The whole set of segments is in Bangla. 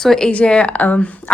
সো এই যে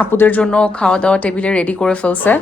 আপুদের জন্য খাওয়া দাওয়া টেবিলে রেডি করে ফেলছে।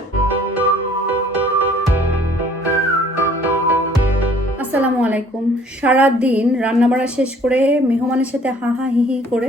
আসসালামু আলাইকুম। সারাদিন রান্নাবাড়া শেষ করে মেহমানের সাথে হা হা হি হি করে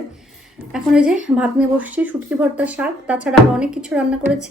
এখন ওই যে ভাত নিয়ে বসছি, শুটকি ভর্তা, শাক, তাছাড়া আরও অনেক কিছু রান্না করেছি।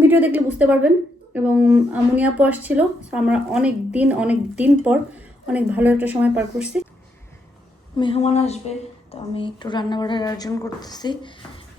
ভিডিও দেখলে বুঝতে পারবেন। এবং মুনি আপু আসছিল, আমরা অনেক দিন পর অনেক ভালো একটা সময় পার করছি। মেহমান আসবে তো আমি একটু রান্নাবাড়ার আয়োজন করতেছি।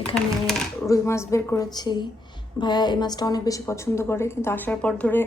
এখানে রুই মাছ বের করেছি। ভাইয়া এই মাছটা অনেক বেশি পছন্দ করে, কিন্তু আসার পর ধরে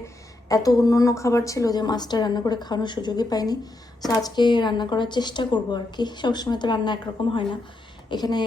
এত অন্য খাবার ছিল যে মাছটা রান্না করে খাওয়ানোর সুযোগই পাইনি। তো আজকে রান্না করার চেষ্টা করব আর কি। সবসময় তো রান্না একরকম হয় না। এখানে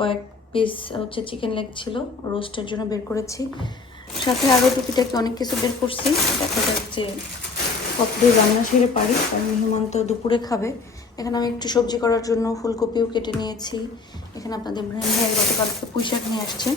কয়েক পিস হচ্ছে চিকেন লেগ ছিল, রোস্টের জন্য বের করেছি। সাথে আরও টুকিটাকি অনেক কিছু বের করছি। দেখা যাক যে কতদূর রান্না সেরে পারি, কারণ মেহমান তো দুপুরে খাবে। এখানে আমি একটু সবজি করার জন্য ফুলকপিও কেটে নিয়েছি। এখানে আপনাদের ব্রেন ভাই গতকালকে পুঁই শাক নিয়ে আসছে।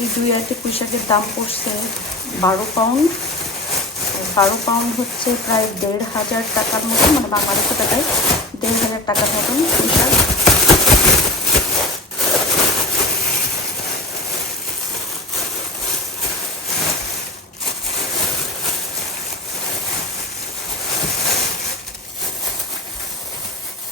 এই 2 আইটি পুঁই শাকের দাম পড়ছে 12 পাউন্ড। 12 পাউন্ড হচ্ছে প্রায় 1,500 টাকার মতন, মানে বাংলাদেশি টাকায় 1,500 টাকার মতন পুঁই শাক।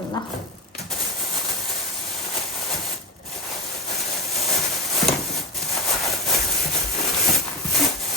আল্লাহ,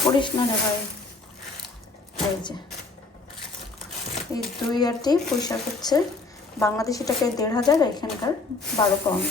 করিস না রে ভাই। এই যে এই 2 আইটি পুঁই শাক হচ্ছে বাংলাদেশি টাকায় 1,500, এখানকার 12 পাউন্ড।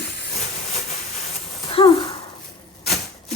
হ্যাঁ,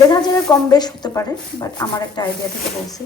1,500 কম বেশ হতে পারে, বাট আমার একটা আইডিয়া থেকে বলছি।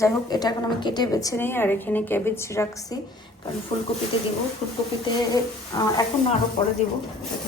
যাই হোক, এটা এখন আমি কেটে বেছে নিই। আর এখানে ক্যাবেজ রাখছি, কারণ ফুলকপিতে দিব। ফুলকপিতে এখন আরও পরে দিব,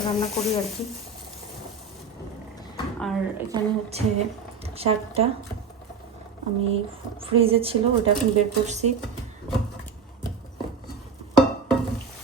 রান্না করি আর কি। আর এখানে হচ্ছে শাকটা আমি ফ্রিজে ছিল, ওটা এখন বের করছি।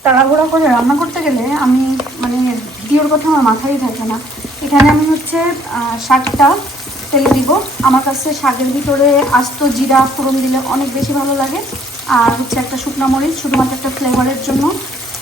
তাড়াহুড়া করে রান্না করতে গেলে আমি মানে ভিডিওর কথা আমার মাথায় থাকে না। এখানে আমি হচ্ছে শাকটা তেলে দিব। আমার কাছে শাকের ভিতরে আস্ত জিরা ফোড়ন দিলে অনেক বেশি ভালো লাগে, আর হচ্ছে একটা শুকনো মরিচ, শুধুমাত্র একটা ফ্লেভারের জন্য।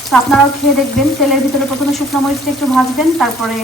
তো আপনারাও খেয়ে দেখবেন। তেলের ভিতরে প্রথমে শুকনো মরিচটা একটু ভাজবেন, তারপরে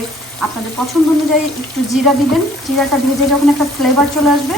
আপনাদের পছন্দ অনুযায়ী একটু জিরা দিবেন। জিরাটা ভেজে যখন একটা ফ্লেভার চলে আসবে,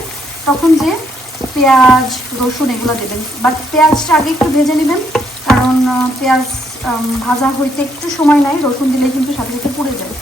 তখন যে পেঁয়াজ রসুন এগুলো দেবেন। বাট পেঁয়াজটা আগে একটু ভেজে নেবেন, কারণ পেঁয়াজ ভাজা হইতে একটু সময় নেয়, রসুন দিলে কিন্তু সাথে সাথে পুড়ে যায়।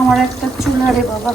আমার একটা চুলা রে বাবা,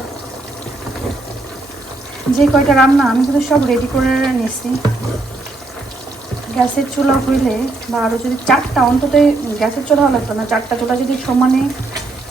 যে কয়টা রান্না আমি কিন্তু সব রেডি করে নিয়েছি। গ্যাসের চুলা হইলে, বা আরও যদি 4টা অন্তত, গ্যাসের চুলা লাগতো না, 4টা চুলা যদি সমানে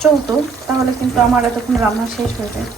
চলতো, তাহলে কিন্তু আমার এতক্ষণ রান্না শেষ হয়ে যায়।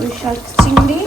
ওই শাক চিংড়ি,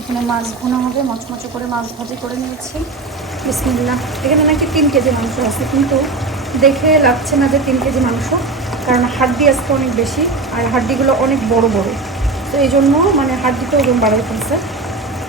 এখানে মাছ ভুনা হবে, মচমচে করে মাছ ভাজি করে নিয়েছি। বিসমিল্লাহ। এখানে নাকি 3 কেজি মাংস আছে, কিন্তু দেখে লাগছে না যে 3 কেজি মাংস, কারণ হাড্ডি আজকে অনেক বেশি, আর হাড্ডিগুলো অনেক বড় বড়। তো এই জন্য মানে হাড্ডিতে ওজন বাড়াই ফেলছে।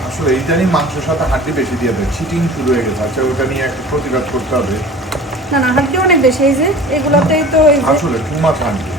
আসলে এইটারই মাংসের সাথে হাড্ডি বেশি দিয়ে দেয়, চিটিং শুরু হয়ে গেছে। আচ্ছা, ওটা নিয়ে একটা প্রতিবাদ করতে হবে। না না, হাড্ডি অনেক বেশি। এই যে এগুলাতেই তো, এই যে আসলে টু মাচ হাড্ডি।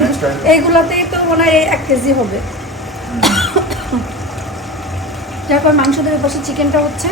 নেক্সট টাইম এইগুলাতেই তো মনে হয় 1 কেজি হবে। তারপর মাংস দেওয়ার পাশে চিকেনটা হচ্ছে।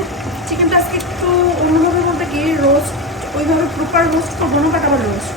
চিকেনটা আজকে একটু অন্যভাবে বলতে কি, রোস্ট ওইভাবে প্রপার রোস্ট করবো না, বাট আবার রোস্ট,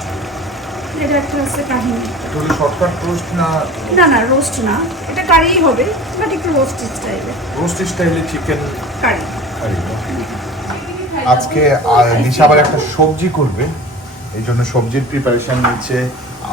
এটা একটা হচ্ছে কাহিনী। আসলে শর্টকাট রোস্ট না, না না, রোস্ট না, এটা কারিই হবে, বাট একটু রোস্ট স্টাইলে। রোস্ট স্টাইলে চিকেন কারি। আজকে দিশা আবার একটা সবজি করবে, এই জন্য সবজির প্রিপারেশন নিচ্ছে।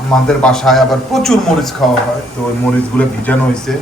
আমাদের বাসায় আবার প্রচুর মরিচ খাওয়া হয়, তো ওই মরিচগুলো ভিজানো হয়েছে।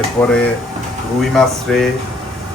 এরপরে রুই মাছ রে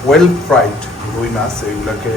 ওয়েল ফ্রাইড রুই মাছ, এগুলোকে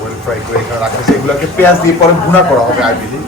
ওয়েল ফ্রাই করে এখানে রাখা হয়েছে। এগুলোকে পেঁয়াজ দিয়ে পরে ভুনা করা হবে আই বিলিভ।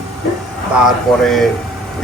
তারপরে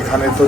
এখানে তো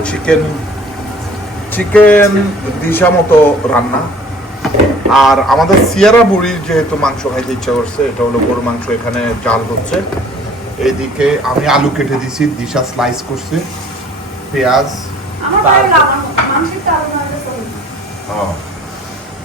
চিকেন দিশা মতো রান্না। আর আমাদের সিয়ারা বুড়ির যেহেতু মাংস খাইতে ইচ্ছা করছে, এটা হলো গরু মাংস, এখানে জাল হচ্ছে। এইদিকে আমি আলু কেটে দিছি, দিশা স্লাইস করছে, পেঁয়াজ।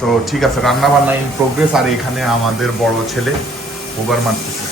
তো ঠিক আছে, রান্না বান্না ইন প্রোগ্রেস। আর এখানে আমাদের বড় ছেলে হুবার মারতেছে,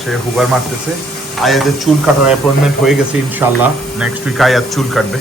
সে হুবার মারতেছে। আয়াদের চুল কাটার অ্যাপয়েন্টমেন্ট হয়ে গেছে ইনশাল্লাহ। নেক্সট উইক আয়াত চুল কাটবে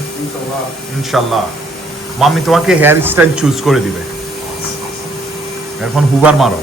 ইনশাল্লাহ। মাম্মি তোমাকে হেয়ার স্টাইল চুজ করে দিবে। এখন হুবার মারো।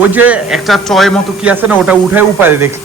ওই যে একটা টয় মতো কি আছে না, ওটা উঠায়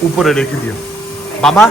উপরে রেখে দিও বাবা,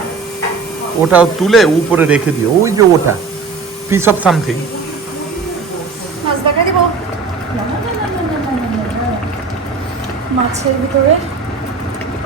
ওটা তুলে উপরে রেখে দিও। ওই যে ওটা পিস অফ সামথিং। মাছ দেখা দিব। মাছের ভিতরে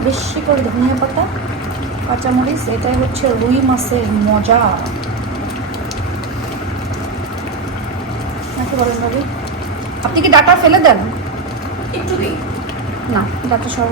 বেশি করে ধনিয়া পাতা, কাঁচামরিচ, এটাই হচ্ছে রুই মাছের মজা। নাকি বলেন ভাবি? আপনি কি ডাটা ফেলে দেন? একটু দিই। না, ডাটা সহ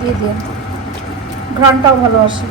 দিয়ে দেন, ঘ্রাণটাও ভালো আসে।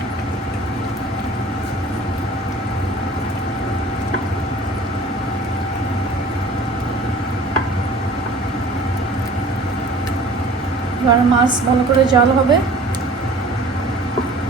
এবার মাছ ভালো করে জাল হবে,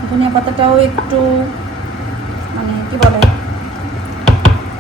ধনিয়া পাতাটাও একটু মানে কি বলে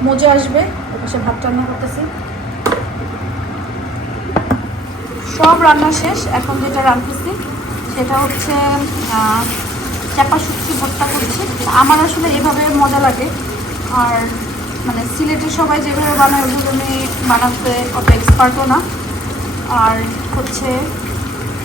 মজা আসবে। ওপাশে ভাত রান্না করতেছি, সব রান্না শেষ। এখন যেটা রাঁধতেছি সেটা হচ্ছে চাপা শুটকি ভর্তা করছি। আমার আসলে এভাবে মজা লাগে, আর মানে সিলেটের সবাই যেভাবে বানায় ওইভাবে আমি বানাতে অত এক্সপার্টও না। আর হচ্ছে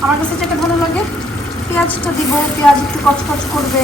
আমার কাছে যেটা ভালো লাগে, পেঁয়াজটা দিব, পেঁয়াজ একটু কচকচ করবে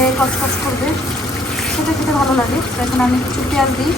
সেটা খেতে ভালো লাগে। তো এখন আমি কিছু পেঁয়াজ দিই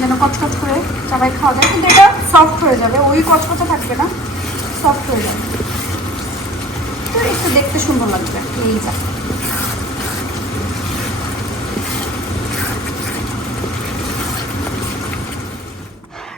যেন কচকচ করে সবাই খাওয়া যায়, কিন্তু এটা সফট হয়ে যাবে, ওই কচকচা থাকবে না, সফট হয়ে যাবে, তো একটু দেখতে সুন্দর লাগবে। এই যা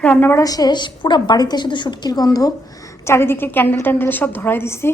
রান্নাবাড়া শেষ, পুরো বাড়িতে শুধু শুটকির গন্ধ, চারিদিকে ক্যান্ডেল ট্যান্ডেল সব ধরাই দিছি।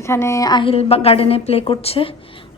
এখানে আহিল গার্ডেনে প্লে করছে,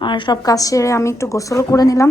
আর সব কাজ সেরে আমি একটু গোসলও করে নিলাম।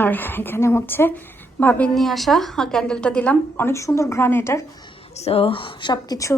আর এখানে হচ্ছে ভাবির নিয়ে আসা ক্যান্ডেলটা দিলাম, অনেক সুন্দর ঘ্রাণ এটার। সো সব কিছু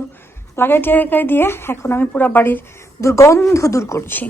লাগাই টেরাই দিয়ে এখন আমি পুরো বাড়ির দুর্গন্ধ দূর করছি।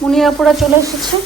মুনিরা পুরা চলে এসেছে,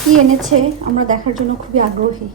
কি এনেছে আমরা দেখার জন্য খুবই আগ্রহী।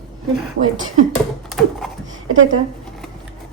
ওয়েট, এটা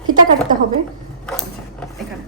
ফিতা কাটতে হবে এখানে।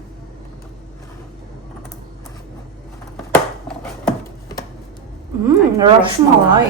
রসমালাই।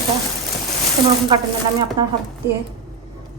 এটা কোনোরকম কাটে নিলে আমি আপনার হাত দিয়ে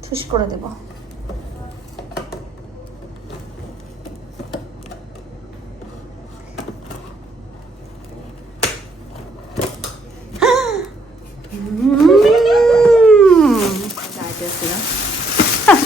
ঠুস করে দেব।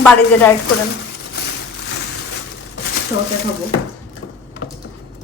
বাড়িতে ডায়েট করেন।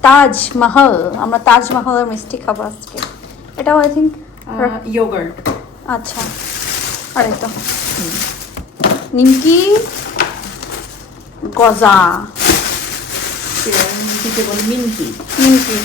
তাজমহল, আমরা তাজমহলের মিষ্টি খাবো আজকে। এটাও আই থিঙ্ক ইয়োগার্ট। আচ্ছা, আর এই তো নিমকি গজা, মিনকি। নিমকি।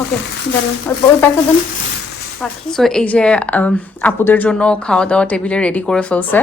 ওকে, দেন ওই প্যাকে দেন, রাখি। সো এই যে আপুদের জন্য খাওয়া দাওয়া টেবিলে রেডি করে ফেলছে।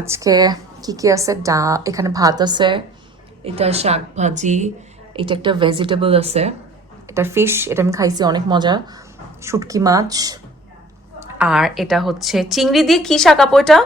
আজকে কি কি আছে? এখানে ভাত আছে, এটা শাক ভাজি, এটা একটা ভেজিটেবল আছে, এটা ফিশ, এটা আমি খাইছি অনেক মজা, শুটকি মাছ, আর এটা হচ্ছে চিংড়ি দিয়ে কি শাক আপু? এটা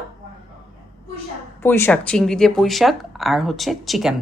পুঁই শাক, চিংড়ি দিয়ে পুঁই শাক, আর হচ্ছে চিকেন।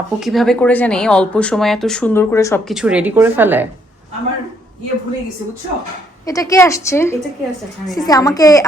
আপু কিভাবে করে জানি অল্প সময় এত সুন্দর করে সবকিছু রেডি করে ফেলে। আমার ভুলে গেছি বুঝছো। এটা কে আসছে? এটা কি আছে? সিসি,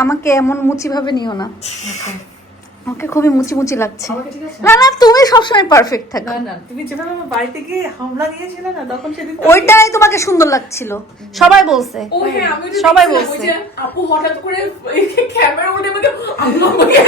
আমাকে এমন মুচি ভাবে নিও না, আমাকে খুবই মুচি মুচি লাগছে। ঠিক আছে। না না, তুমি সবসময় পারফেক্ট থাকো। না না, তুমি যেভাবে আমার বাড়িতে গিয়ে হামলা দিয়েছিলে না, তখন সেদিন ওইটাই তোমাকে সুন্দর লাগছিল, সবাই বলছে। ও হ্যাঁ, আমি ওটা সবাই দেখছিলাম, বলছে। ওই যে আপু হঠাৎ করে ক্যামেরা উঠে আমাকে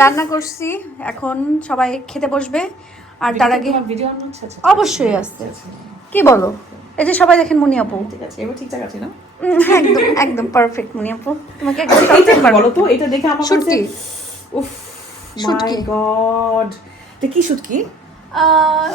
রান্না করছি, এখন সবাই খেতে বসবে, আর তার আগে ভিডিও অন হচ্ছে। আচ্ছা, অবশ্যই আসছে। কি বলো? এই যে সবাই দেখেন মুনি আপু, ঠিক আছে, এবার ঠিকঠাক আছে না? একদম একদম পারফেক্ট মুনি আপু, তোমাকে একদম এইটা perfect বলো বানাবো। তো, এটা দেখে আমার শুটকি। উফ, শুটকি। মাই গড, এটা কি শুটকি?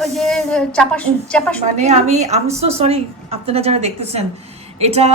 ওই যে চাপা মানে আমি সো সরি, আপনারা যারা দেখতেছেন, এটা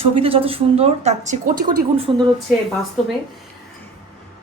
ছবিতে যত সুন্দর তার চেয়ে কোটি কোটি গুণ সুন্দর হচ্ছে বাস্তবে।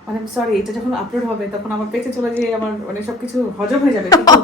মানে সরি, এটা যখন আপলোড হবে তখন আমার পেটে চলে যেয়ে আমার মানে সবকিছু হজম হয়ে যাবে। কিন্তু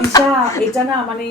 দিশা, এটা না মানে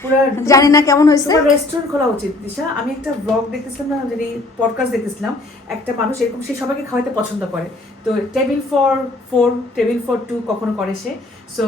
পুরো জানি না কেমন হয়েছে। তোমার রেস্টুরেন্ট খোলা উচিত দিশা। আমি একটা ব্লগ দেখতেছিলাম না, যদি পডকাস্ট দেখতেছিলাম, একটা মানুষ এরকম সে সবাইকে খাওয়াতে পছন্দ করে। তো টেবিল ফর 4, টেবিল ফর 2 কখনো করে সে। সো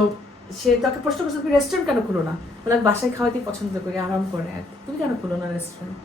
সে তাকে প্রশ্ন করছে তুমি রেস্টুরেন্ট কেন খুলো না? বলে আমি বাসায় খাওয়াতেই পছন্দ করি, আরাম করে। তুমি কেন খুলো না রেস্টুরেন্ট?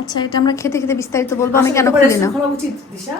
আচ্ছা, এটা আমরা খেতে খেতে বিস্তারিত বলবো আমি কেন খুলি না। খোলা উচিত দিশা।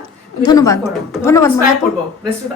ধন্যবাদ। ধন্যবাদ মনি আপু।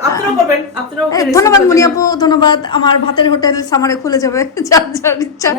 আপনারাও করবেন, আপনারাও ধন্যবাদ মনি আপু, ধন্যবাদ। আমার ভাতের হোটেল সামারে খুলে যাবে, যার যার ইচ্ছা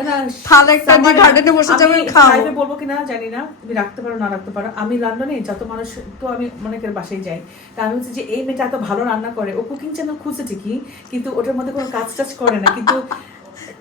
থাল একটা দিয়ে গার্ডেনে বসে যাবে, খাও। লাইভে বলবো কিনা জানি না, তুমি রাখতে পারো না রাখতে পারো। আমি লন্ডনে যত মানুষ, তো আমি অনেকের বাসায় যাই, তা আমি হচ্ছে যে এই মেয়েটা এত ভালো রান্না করে, ও কুকিং চ্যানেল খুঁজছে ঠিকই, কিন্তু ওটার মধ্যে কোনো কাজ টাজ করে না। কিন্তু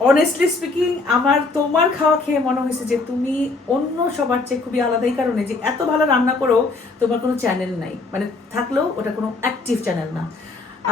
অনেস্টলি স্পিকিং, আমার তোমার খাওয়া খেয়ে মনে হয়েছে যে তুমি অন্য সবার চেয়ে খুবই আলাদা, এই কারণে যে এত ভালো রান্না করো, তোমার কোনো চ্যানেল নাই, মানে থাকলেও ওটা কোনো অ্যাক্টিভ চ্যানেল না।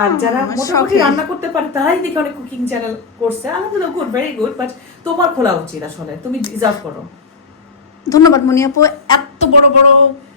আর যারা মোটামুটি রান্না করতে পারে তারাই দেখে অনেক কুকিং চ্যানেল করছে, আলহামদুলিল্লাহ, গুড, ভেরি গুড, বাট তোমার খোলা উচিত, আসলে তুমি ডিজার্ভ করো। ধন্যবাদ মনি আপু, এত বড় বড়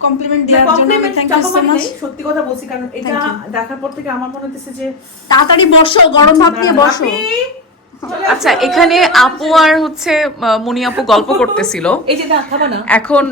কমপ্লিমেন্ট দেওয়ার জন্য। Thank you so much. সত্যি কথা বলছি, কারণ এটা দেখার পর থেকে আমার মনে হচ্ছে যে তাড়াতাড়ি বসো, গরম ভাত নিয়ে বসো। আচ্ছা, এখানে আপু আর হচ্ছে মনি আপু গল্প করতেছিল। এই যে খাবা না এখন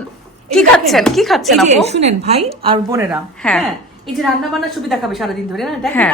কি খাচ্ছেন, কি খাচ্ছেন আপু? শুনেন ভাই আর বোনেরা, হ্যাঁ, এই যে রান্না বান্নার সুবিধা খাবে সারাদিন ধরে না, দেখেন হ্যাঁ।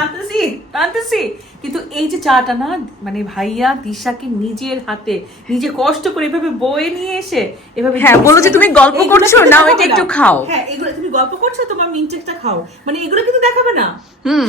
টানতেছি, কিন্তু এই যে চাটা না, মানে ভাইয়া দিশাকে নিজের হাতে নিজে কষ্ট করে এভাবে বয়ে নিয়ে এসে এভাবে, হ্যাঁ, বলো যে তুমি গল্প করছো, নাও এটা একটু খাও। হ্যাঁ, এগুলো তুমি গল্প করছো, তোমার মিনটেকটা খাও, মানে এগুলো কিন্তু দেখাবে না।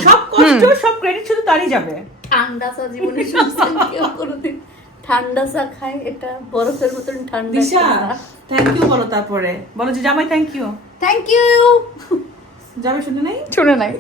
সব কষ্ট, সব ক্রেডিট শুধু তারই যাবে। ঠান্ডা চা জীবনে শুনছেন কেউ কোনোদিন? ঠান্ডা চা খায়, এটা বরফের মতন ঠান্ডা। দিশা থ্যাংক ইউ বলো, তারপরে বলো যে জামাই থ্যাংক ইউ। Thank you. জামাই শুনে নাই, শুনে নাই।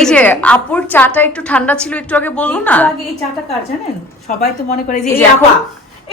এই যে আপুর চাটা একটু ঠান্ডা ছিল, একটু আগে বললো না। একটু আগে এই চাটা কার জানেন? সবাই তো মনে করে যে এই এই যে আপা,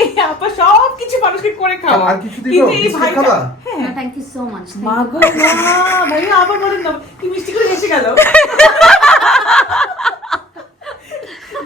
এই আপা সব কিছু মানুষকে করে খাওয়া, আর কিছু দিব? কিন্তু এই বিস্কুট ভাইটা, খাবা? হ্যাঁ, থ্যাংক ইউ সো মাচ। মা গো মা, ভাইয়া আবার বলেন না, কি মিষ্টি করে এসে গেল।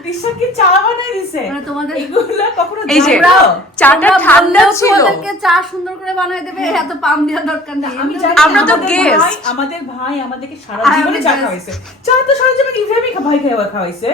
দিশাকে চা বানাই দিছে, মানে তোমাদের এগুলো কখনো এই যে জানো? চাটা ঠান্ডা ছিল। তোমাদেরকে চা সুন্দর করে বানাই দেবে, এত পাম দেওয়ার দরকার নেই। আমি জানি আমরা তো আমাদের guest। ভাই, আমাদের ভাই আমাদেরকে সারা আমি জীবনে চা guest। খাওয়াইছে, চা তো সারা জীবনে ইভেমই ভাই খাওয়াইছে।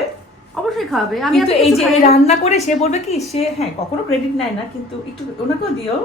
অবশ্যই খাবে। আমি কিন্তু এই যে এই রান্না করে সে বলবে কি, সে হ্যাঁ কখনো ক্রেডিট নেয় না, কিন্তু একটু ওনাকেও দিও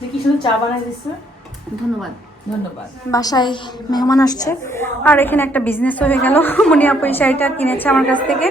যে কি সুন্দর চা বানাই দিচ্ছে। ধন্যবাদ। ধন্যবাদ। বাসায় মেহমান আসছে, আর এখানে একটা বিজনেস হয়ে গেল। মনি আপু এই শাড়িটা কিনেছে আমার কাছ থেকে।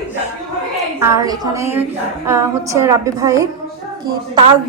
আর এখানে হচ্ছে রাব্বি ভাই কি তাজ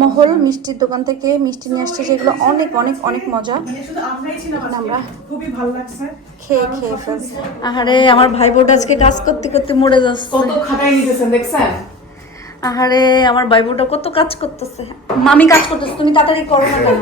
মহল মিষ্টির দোকান থেকে মিষ্টি নিয়ে আসছে, যেগুলো অনেক অনেক অনেক মজা। শুধু আমরাই ছিলাম আজকে, আমরা খুবই ভালো লাগছে। খেয়ে খেয়ে ফেলছি। আহারে আমার ভাই বোর্ড আজকে কাজ করতে করতে মরে যাচ্ছে। কত খাটাই নিতেছেন দেখছেন? আহারে আমার ভাই বোর্ডটা কত কাজ করতেছে। মামি কাজ করতেছে, তুমি তাড়াতাড়ি করো না কেন?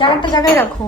জায়গাটা জায়গায় রাখো।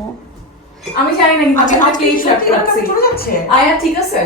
আমি জানি না, কিন্তু আচ্ছা, আমি আজকে প্লেট সত্যি রাখছি। রান্না চলে যাচ্ছে? আয়া ঠিক আছে,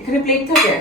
এখানে প্লেট থাকে।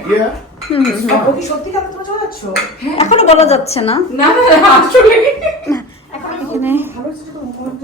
ও কি সত্যি রান্না তোমরা চলে যাচ্ছ? এখনো বলা যাচ্ছে না। না না না, আসলে এখানে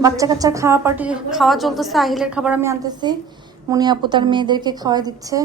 বাচ্চা কাচ্চার খাওয়া পার্টি খাওয়া চলতেছে। আহিলের খাবার আমি আনতেছি, মনি আপু তার মেয়েদেরকে খাওয়াই দিচ্ছে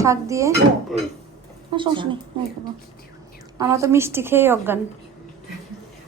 শাক দিয়ে। না সমস্যা নেই, আমি খাবো। আমরা তো মিষ্টি খেয়ে অজ্ঞান।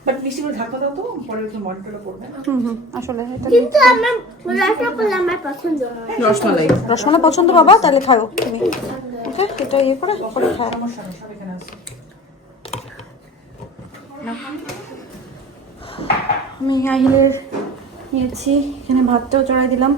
বাট মিষ্টিগুলো ঢাকা দাও তো, পরে একটু মনিটরে পড়বে। আসলে এটা কিন্তু আমার রসগোল্লা আমার পছন্দ হয়। রসমালাই। রসমালাই পছন্দ বাবা, তাহলে খাও তুমি। ওকে, এটা ইয়ে করে পরে খাও। সমস্যা নেই, সব এখানে আছে। আমি আহিলের নিয়েছি, এখানে ভাতটাও চড়াই দিলাম।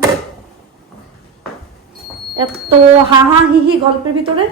এত হাহা হিহি গল্পের ভিতরে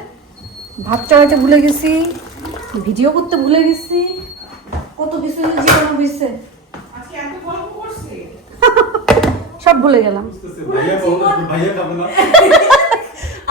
ভাত চড়াইতে ভুলে গেছি, ভিডিও করতে ভুলে গেছি, কত কিছু জীবনে হয়েছে, আজকে এত গল্প করছি। সব ভুলে গেলাম।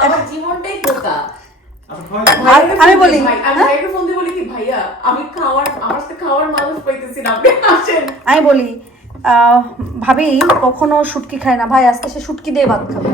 আমার জীবনটাই বোকা। আর আমি বলি আমি ভাইকে ফোন দিয়ে বলি কি ভাইয়া আমি আমার সাথে খাওয়ার মানুষ পাইতেছি না, আপনি আসেন। আমি বলি ভাবি কখনো শুটকি খায় না, ভাই আজকে সে শুটকি দিয়ে ভাত খাবে।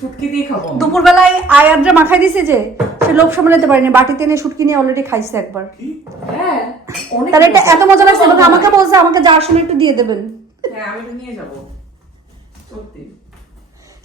শুটকি দিয়ে খাবো। দুপুরবেলায় আয়াদ্রে মাখাই দিছে যে সে লোভ সামলাতে পারেনি, বাটিতে নিয়ে শুটকি নিয়ে অলরেডি খাইছে একবার। হ্যাঁ অনেক তার এটা এত মজা লাগছে, এবং আমাকে বলছে আমাকে যাওয়ার সময় একটু দিয়ে দেবেন। হ্যাঁ আমি তো নিয়ে যাবো সত্যি।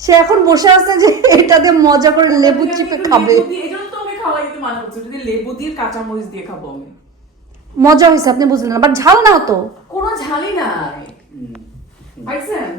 সে এখন বসে আছে যে এটা দিয়ে মজা করে লেবু চিপে খাবে। এই জন্য তো আমি খাওয়াই দিতে মানা করছি, যদি লেবু দিয়ে কাঁচা মরিচ দিয়ে খাবো আমি। মজা হয়েছে, আপনি বুঝলেন না, বাট ঝাল না হতো। কোনো ঝালই নাই পাইছেন।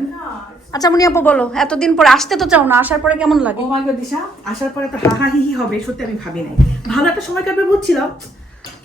আচ্ছা মনি আপু বলো, এতদিন পরে আসতে তো চাও না, আসার পরে কেমন লাগে? ও মাই গড দিশা, আসার পরে তো হাহা হিহি হবে, সত্যি আমি ভাবি নাই। ভালো একটা সময় কাটবে বুঝছিলাম,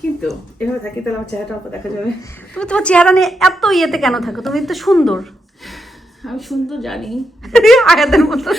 কিন্তু এভাবে থাকি তাহলে আমার চেহারাটা অল্প দেখা যাবে। তুমি তোমার চেহারা নিয়ে এত ইয়েতে কেন থাকো? তুমি তো সুন্দর। আমি সুন্দর জানি, আয়াতের মতো।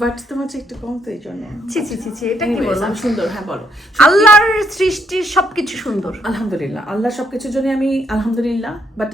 বাট তোমার চেয়ে একটু কম তো এই জন্য। ছি ছি ছি ছি, এটা কি Anyways, বললাম? আমি সুন্দর, হ্যাঁ বলো। আল্লাহর সৃষ্টির সবকিছু সুন্দর। আলহামদুলিল্লাহ, আল্লাহ সবকিছুর জন্য আমি আলহামদুলিল্লাহ। বাট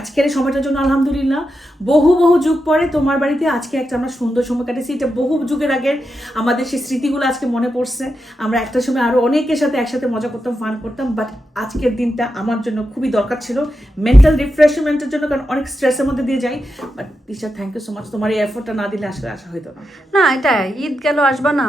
আজকের এই সময়টার জন্য আলহামদুলিল্লাহ। বহু বহু যুগ পরে তোমার বাড়িতে আজকে একটা আমরা সুন্দর সময় কাটেছি। এটা বহু যুগের আগের আমাদের সেই স্মৃতিগুলো আজকে মনে পড়ছে। আমরা একটা সময় আরো অনেকের সাথে একসাথে মজা করতাম, ফান করতাম। বাট আজকের দিনটা আমার জন্য খুবই দরকার ছিল মেন্টাল রিফ্রেশমেন্টের জন্য, কারণ অনেক স্ট্রেসের মধ্যে দিয়ে যাই। But teacher, thank you so much. তোমার এই এফোর্টটা না দিলে আসলে আসা হইতো না। না, এটা ঈদ গেল, আসবা না?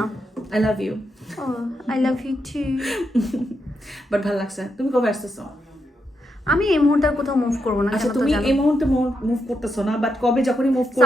I love you. I love you too. But ভালো লাগছে। তুমি কবে আসতেছো? আমি এই মুহূর্তে আর কোথাও মুভ করবো না। আচ্ছা, তুমি এই মুহূর্তে মুভ করতেছো না, বাট কবে যখনই মুভ করবে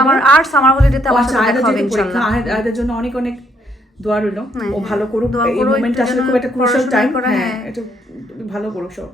সামার হলিডেতে আমার সাথে দেখা হবে ইনশাআল্লাহ। আয়দার জন্য অনেক অনেক দোয়া রইলো। হ্যাঁ, ও ভালো করুক। দোয়া এই করো, মোমেন্টটা একটু আসলে খুব যেন একটা ক্রুশাল পড়াশোনা টাইম। করে, হ্যাঁ, হ্যাঁ। এটা ভালো করুক সব।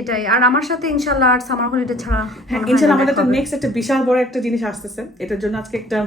এটাই। আর আমার সাথে ইনশাআল্লাহ আর সামার হলিডে ছাড়া হ্যাঁ, মনে হয় ইনশাআল্লাহ না আমাদের দেখা একটা হবে। নেক্সট একটা বিশাল বড় একটা জিনিস আসতেছে। এটার জন্য আজকে একটা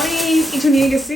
অনেক কিছু নিয়ে গেছি।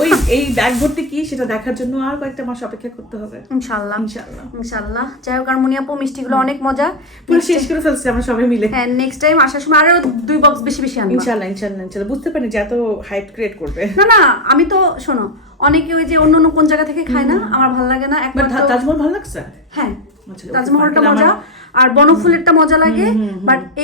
ওই এই ব্যাগ ভর্তি কি সেটা দেখার জন্য আর কয়েকটা মাস অপেক্ষা করতে হবে ইনশাআল্লাহ ইনশাআল্লাহ। ইনশাআল্লাহ। যাই হোক, আর মুনিয়াপু মিষ্টিগুলো অনেক মজা। পুরো শেষ করে ফেলছি আমরা সবাই মিলে। হ্যাঁ, নেক্সট টাইম আসার সময় আরো 2 বক্স বেশি বেশি আনবা। ইনশাআল্লাহ ইনশাআল্লাহ ইনশাআল্লাহ। বুঝতে পারি যে এত হাইপ ক্রিয়েট করবে। না না, আমি তো শোনো, অনেকে ওই যে অন্য অন্য কোন জায়গা থেকে খায় না, আমার ভালো লাগে না। বাট একবার তো- তাজমহল ভালো লাগছে। হ্যাঁ, আচ্ছা, তাজমহলটা okay, মজা, আমার- আর বনফুলেরটা মজা লাগে। বাট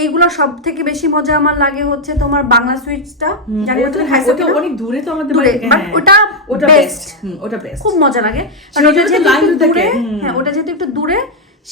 এইগুলো সব থেকে বেশি মজা আমার লাগে হচ্ছে তোমার বাংলা সুইটসটা। জানি না ওটা তুমি হ্যাঁ, খাইছো ওটা কিনা? অনেক দূরে তো আমাদের দূরে, বাড়ি থেকে। but হ্যাঁ, ওটা ওটা best। বেস্ট। ওটা বেস্ট। খুব মজা লাগে। সেটা কারণ ওটা তো যেহেতু line একটু থাকে, দূরে, হুম। হ্যাঁ, ওটা যেহেতু একটু দূরে,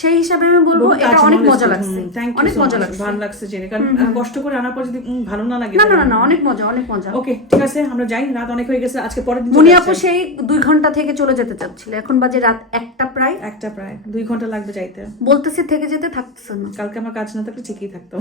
সেই হিসাবে আমি বলবো এটা অনেক মজা লাগছে। অনেক মজা লাগছে। ভালো লাগছে জেনে, কারণ কষ্ট করে আনার পর যদি ভালো না লাগে। না না না না, অনেক মজা, অনেক মজা। ওকে, ঠিক আছে, আমরা যাই। রাত অনেক হয়ে গেছে। আজকে পরের দিন চলে মুনিয়াপু আসছে। সেই 2 ঘন্টা থেকে চলে যেতে চাচ্ছিল, এখন বাজে রাত 1টা প্রায়। একটা প্রায় 2 ঘন্টা লাগবে যাইতে। বলতেছি থেকে যেতে, থাকতেছে না। কালকে আমার কাজ না থাকলে ঠিকই থাকতো।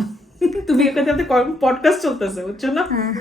তুমি এর কথা পডকাস্ট চলতেছে, বুঝছো না? হ্যাঁ,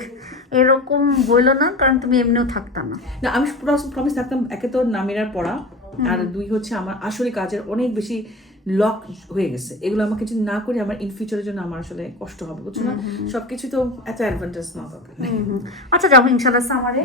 এরকম বইলো না, কারণ তুমি এমনিও থাকতা না। না, আমি প্রমিস থাকতাম। একে তো নামিরার পড়া, আর 2 হচ্ছে আমার আসলে কাজের অনেক বেশি লক হয়ে গেছে। এগুলো আমাকে যদি না করি আমার ইন ফিউচারের জন্য আমার আসলে কষ্ট হবে, বুঝছো না? সবকিছু তো এত অ্যাডভান্টেজ না দরকার নেই। আচ্ছা, যাও ইনশাআল্লাহ সামারে।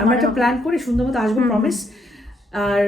আমরা একটা প্ল্যান করি, সুন্দর মতো আসবো, প্রমিস। আর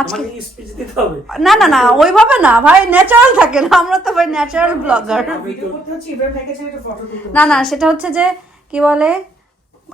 আজকে স্পিচ দিতে হবে। না না না, ওইভাবে না ভাই, ন্যাচারাল থাকে না, আমরা তো ভাই ন্যাচারাল ব্লগার। ভিডিও করতে হচ্ছে, ইব্রাহিম ভাইকে ছেড়ে একটা ফটো তুলতে না না, সেটা হচ্ছে যে কি বলে,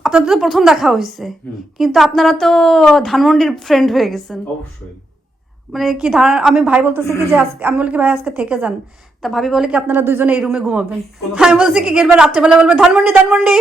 আপনাদের তো প্রথম দেখা হয়েছে, কিন্তু আপনারা তো ধানমন্ডির ফ্রেন্ড হয়ে গেছেন। অবশ্যই। মানে কি আমি ভাই বলতেছি কি যে আমি বলি কি ভাই আজকে থেকে যান, তা ভাবি বলে কি আপনারা দুইজনে এই রুমে ঘুমাবেন। আমি বলছি কি গেলবার রাত্রেবেলা বলবে ধানমন্ডি ধানমন্ডি,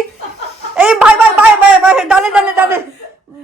এই ভাই ভাই ভাই ভাই ভাই ডালে ডালে ডালে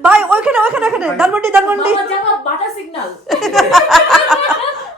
ভাই, ওইখানে ওইখানে ওইখানে ধানমন্ডি ধানমন্ডি। মামা জামা বাটা সিগন্যাল।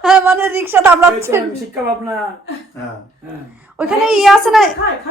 হ্যাঁ, মানে রিক্সা দাবড়াচ্ছেন শিক্ষা ভাবনা। হ্যাঁ। ওইখানে ইয়ে আছে না,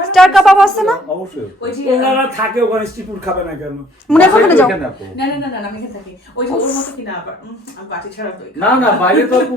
স্টার কাবাব আছে না? অবশ্যই। ওই যে ওনারা থাকে ওখানে, স্ট্রিট ফুড খাবে না কেন? মনে হয় ওখানে যাও। ওইখানে আপু। না না না না, আমি এখানে থাকি। ওই যে ওর মতো কিনা আবার আমি বাটি ছাড়া দই খাই। না না, বাইরে তো আপু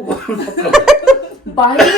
বাইরে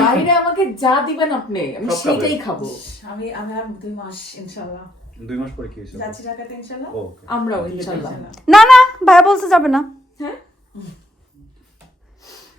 বাইরে আমাকে যা দিবেন আপনি, আমি সব খাবেন। সেটাই খাবো। আমি আমি আর 2 মাস ইনশাআল্লাহ 2 মাস পরে কি হয়েছে? যাচ্ছি ঢাকাতে ইনশাআল্লাহ। ওকে। আমরাও ইনশাআল্লাহ। না না, ভাইয়া বলছে যাবে না, হ্যাঁ,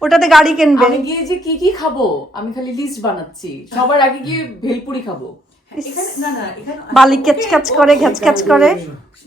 ওটাতে গাড়ি কিনবে। আমি গিয়ে যে কি কি খাবো আমি খালি লিস্ট বানাচ্ছি। সবার আগে গিয়ে ভেলপুরি খাবো। এখানে না না, এখানে বালি ক্যাচ ক্যাচ করে, ঘ্যাচ ক্যাচ করে।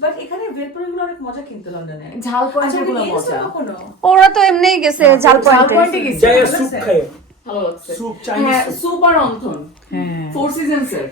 বাট এখানে ভেলপুরিগুলো অনেক মজা কিন্তু লন্ডনে। ঝাল আচ্ছা, পয়েন্টের গুলো আপনি গিয়েছেন মজা। কখনো? ওরা তো এমনিই গেছে ঝাল ঝাল পয়েন্টে। পয়েন্টে গেছি, যাই স্যুপ খায়। ভালো লাগছে। স্যুপ, চাইনিজ হ্যাঁ, স্যুপ। স্যুপ আর অন্থন। হ্যাঁ। 4 সিজনস এর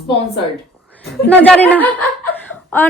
স্পন্সর্ড। না জানি না,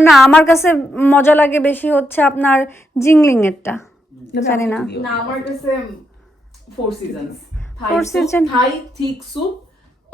না আমার কাছে মজা লাগে বেশি হচ্ছে আপনার জিংলিং এরটা, জানি না। না, আমার কাছে 4 seasons. 4 season? Thai thick soup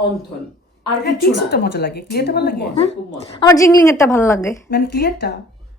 wonton. আর হ্যাঁ, কিছু ঠিক না। সুপটা মজা লাগে। ক্লিয়ারটা ভালো লাগে? মজা, খুব মজা। আমার জিংলিং এরটা ভালো লাগে। মানে ক্লিয়ারটা?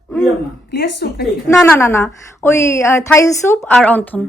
ক্লিয়ার না। ক্লিয়ার সুপ নাকি? না না না না, ওই থাই স্যুপ আর অন্থন,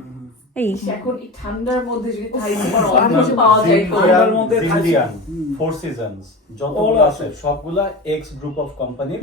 এই এখন এই ঠান্ডার মধ্যে যদি থাই স্যুপ আর অন্থন পাওয়া যায় তো ঠান্ডার মধ্যে ইন্ডিয়ান 4 সিজনস যতগুলো আছে সবগুলা এক্স গ্রুপ অফ কোম্পানির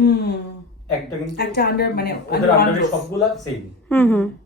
একটা, কিন্তু একটা আন্ডার মানে ওদের আন্ডারে সবগুলা সেম,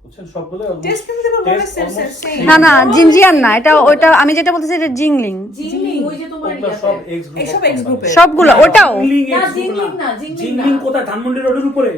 বুঝছেন? সবগুলো টেস্ট কিন্তু বলে সেম। না না, জিনজিয়ান না, এটা ওটা আমি যেটা বলতেছি এটা জিংলিং। জিংলিং ওই যে তোমার ওগুলা সব এক্স গ্রুপ এইসব এক্স গ্রুপে। সবগুলো, ওটাও না, জিংলিং না, জিংলিং জিংলিং না। কোথায়? ধানমন্ডি রোডের উপরে।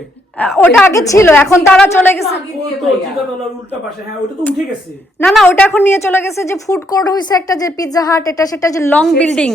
ওটা আগে ছিল, এখন তারা চলে গেছে। আগে ও দিয়ে তো ভাইয়া। জিগাতলার উল্টা পাশে। হ্যাঁ, ওটা তো উঠে গেছে। না না, ওটা এখন নিয়ে চলে গেছে, যে ফুড কোর্ট হইছে একটা, যে পিৎজা হাট, এটা সেটা যে লং বিল্ডিং,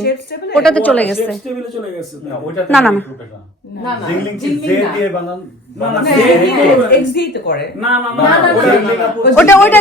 ওটাতে চলে গেছে। শেফস টেবিলে চলে গেছে। না ওইটা না, না, না। গ্রুপে না। না না জিংলিং কি জিংলিং জে না। দিয়ে বানান না, হ্যাঁ, জে দিয়ে হ্যাঁ, X দিয়েই তো করে। না না না না, না, ওটা ওটা জিংলিং আপু ওটা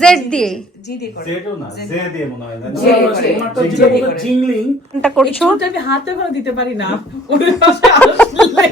জেড দিয়ে জি দিয়ে করে। জেডও না জে দিয়ে মনে হয় না জে ওনার করে। ওনারটা জি যেটা দিয়ে বলে করে। জিংলিং এটা এই করছো চুলটা আমি হাতে করে দিতে পারি না ওরে পাশে আসলে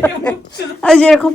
আর যেরকম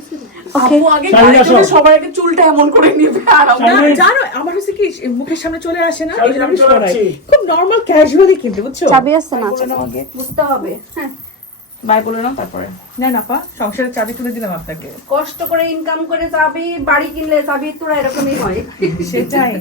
ওকে আপু আগে শাড়ি গাড়ি আসো। চড়ে সবার আগে চুলটা এমন করে নিবে আর আমরা না, শাড়ি- জানো আমার হচ্ছে কি মুখের সামনে চলে আসে না শাড়ি এই জন্য আমি আমি চলে সরাই আসছি। খুব নরমাল ক্যাজুয়ালি কিন্তু বুঝছো চাবি আসছে না বুঝতে হবে হ্যাঁ বাই বলে না তারপরে না না পা সংসারের চাবি তুলে দিলাম আপনাকে কষ্ট করে ইনকাম করে চাবি বাড়ি কিনলে চাবি তোরা এরকমই হয় সেটাই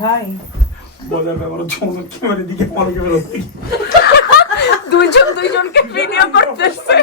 ভাই বলে ব্যাপার জন্য ক্যামেরা দিকে মনে করে হচ্ছে দুইজন দুইজনকে ভিডিও করতেছে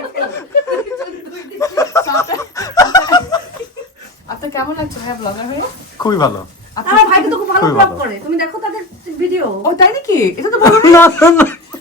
আপনার কেমন লাগছে ভাইয়া ব্লগার হয়ে? খুবই ভালো। আমার ভাই তো খুব ভালো খুবই ব্লগ ভালো। করে তুমি দেখো তাদের ভিডিও ও তাই নাকি এটা তো বলো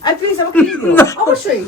আর প্লিজ আমাকে দিও অবশ্যই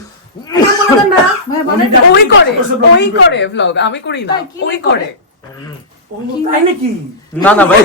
এটা বলে দেন ভাই ভাই বলেন ওই করে ভ্লগ, আমি করি না, ওই করে। তাই নাকি না না ভাই,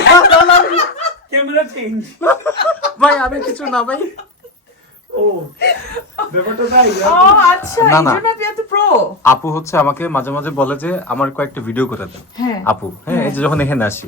ক্যামেরা চেঞ্জ ভাই আমি কিছু না ভাই। ও ব্যাপারটা তাই ও আচ্ছা, না, এই না। জন্য আপনি এত প্রো। আপু হচ্ছে আমাকে মাঝে মাঝে বলে যে আমার কয়েকটা ভিডিও করে দেন। হ্যাঁ। আপু হ্যাঁ, এই যে যখন এখানে আসি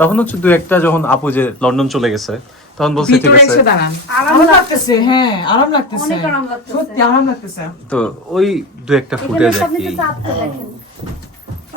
তখন হচ্ছে দু একটা, যখন আপু যে লন্ডন চলে গেছে তখন বলছে ঠিক ভিতরে আছে। এসে দাঁড়ান। আরাম লাগতেছে হ্যাঁ আরাম লাগতেছে অনেক আরাম লাগতেছে। সত্যি আরাম লাগতেছে তো ওই দু একটা ফুটেজ এখানে আর আপনি কি। তো চাপতে দেখেন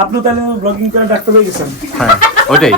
আপনি তাহলে ব্লগিং করে ডাক্তার হয়ে গেছেন হ্যাঁ ওটাই।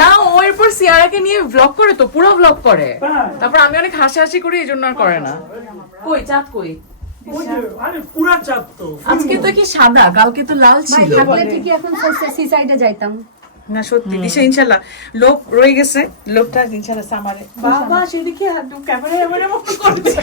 না, ও এরপর সিয়ারাকে নিয়ে ভ্লগ করে, তো পুরো ভ্লগ করে। হ্যাঁ। তারপর আমি অনেক হাসাহাসি করি, এই জন্য আর করে না। কই চাঁদ কই? ওই যে, আরে পুরা চাপ তো আজকে তো কি সাদা, কালকে তো লাল ভাই ছিল। থাকলে ঠিকই এখন সি সাইডে যাইতাম না সত্যি দিশা ইনশাল্লাহ লোক রয়ে গেছে লোকটা ইনশাল্লাহ সামারে বাবা সেদিকে ক্যামেরা এমন মতো করছে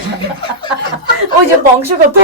ওই যে বংশগত।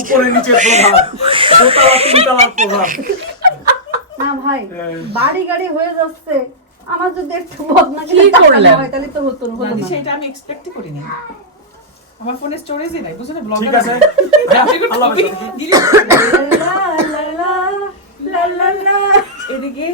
উপরে নিচে প্রভাব, দোতলা তিনতলার প্রভাব। না ভাই বাড়ি গাড়ি হয়ে যাচ্ছে আমার যদি একটু বদনা কি করলেন? হয় তাহলে তো হতো হলো না দিশা এটা আমি এক্সপেক্টই করিনি আমার ফোনে স্টোরেজই নাই বুঝছো না ব্লগ ঠিক আছে আল্লাহ হাফেজ। লা, লা, লা, লা, লা, লা। এদিকে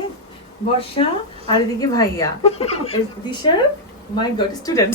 বর্ষা আর এদিকে ভাইয়া দিশার মাই গড স্টুডেন্ট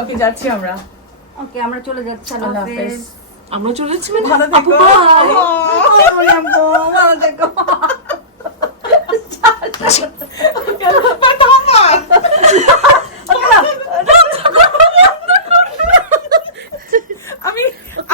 ওকে যাচ্ছি আমরা ওকে আমরা চলে যাচ্ছি আল্লাহ আল্লাহ হাফেজ হাফেজ আমরা চলে যাচ্ছি মানে? ভালো আপু, থেকো bye। ওরে আম্মু, ভালো থেকো। আমি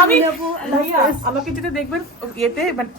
আমি আপু, আল্লাহ ভাইয়া হাফেজ। আমাকে যেটা দেখবেন ইয়েতে মানে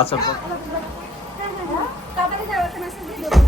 আচ্ছা তাড়াতাড়ি যাও, একটা message দিয়ে দেবো।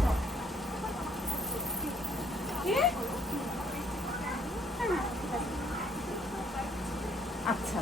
আচ্ছা,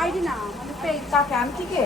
আইডি না মানে পেজ কাকে আন্টিকে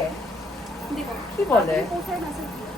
দিব কি বলে? পৌঁছায় message দিও।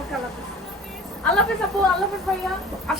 ওকে, আল্লাহ হাফেজ। আল্লাহ হাফেজ আপু, আল্লাহ হাফেজ ভাইয়া।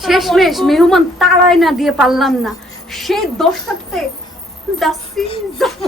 শেষমেশ মেহমান তাড়াই না দিয়ে পারলাম না সেই 10টাতে যাচ্ছি যাবো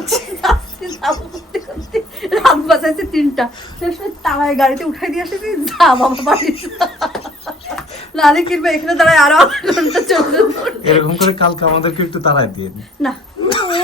করতে করতে রাত বাজাইছে 3টা শেষমেশ তাড়াই গাড়িতে উঠাই দিয়ে আসে যা বাবা বাড়ি লালি কিনবে এখানে দাঁড়ায় আরো আধা ঘন্টা চলবে এরকম করে কালকে আমাদেরকে একটু তাড়াই দিন। না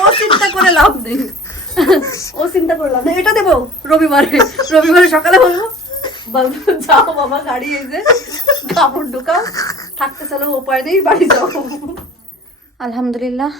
ও চিন্তা করে লাভ নেই ও চিন্তা করে লাভ নেই এটা দেবো রবিবারে সকালে বলবো বলবো যাও বাবা গাড়ি এসে কাপড় ঢুকাও থাকতে চলো উপায় নেই বাড়ি যাও আলহামদুলিল্লাহ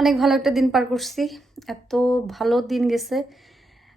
অনেক ভালো একটা দিন পার করছি এত ভালো দিন গেছে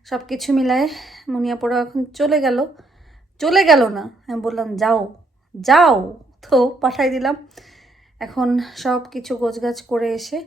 সব কিছু মিলায় মুনিয়াপড়া এখন চলে গেল না আমি বললাম যাও তো পাঠাই দিলাম এখন সব কিছু গোছগাছ করে এসে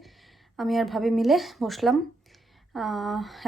আমি আর ভাবি মিলে বসলাম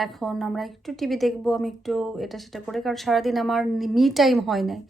এখন আমরা একটু টিভি দেখবো আমি একটু এটা সেটা করে কারণ সারাদিন আমার মি টাইম হয় নাই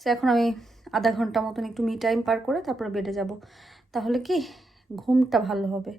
সো এখন আমি আধা ঘন্টা মতন একটু মি টাইম পার করে তারপরে বেডে যাব তাহলে কি ঘুমটা ভালো হবে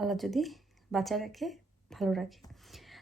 আল্লাহ যদি বাঁচা রাখে ভালো রাখে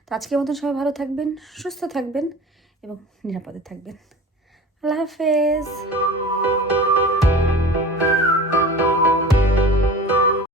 তো আজকের মতন সবাই ভালো থাকবেন সুস্থ থাকবেন এবং নিরাপদে থাকবেন আল্লাহ হাফেজ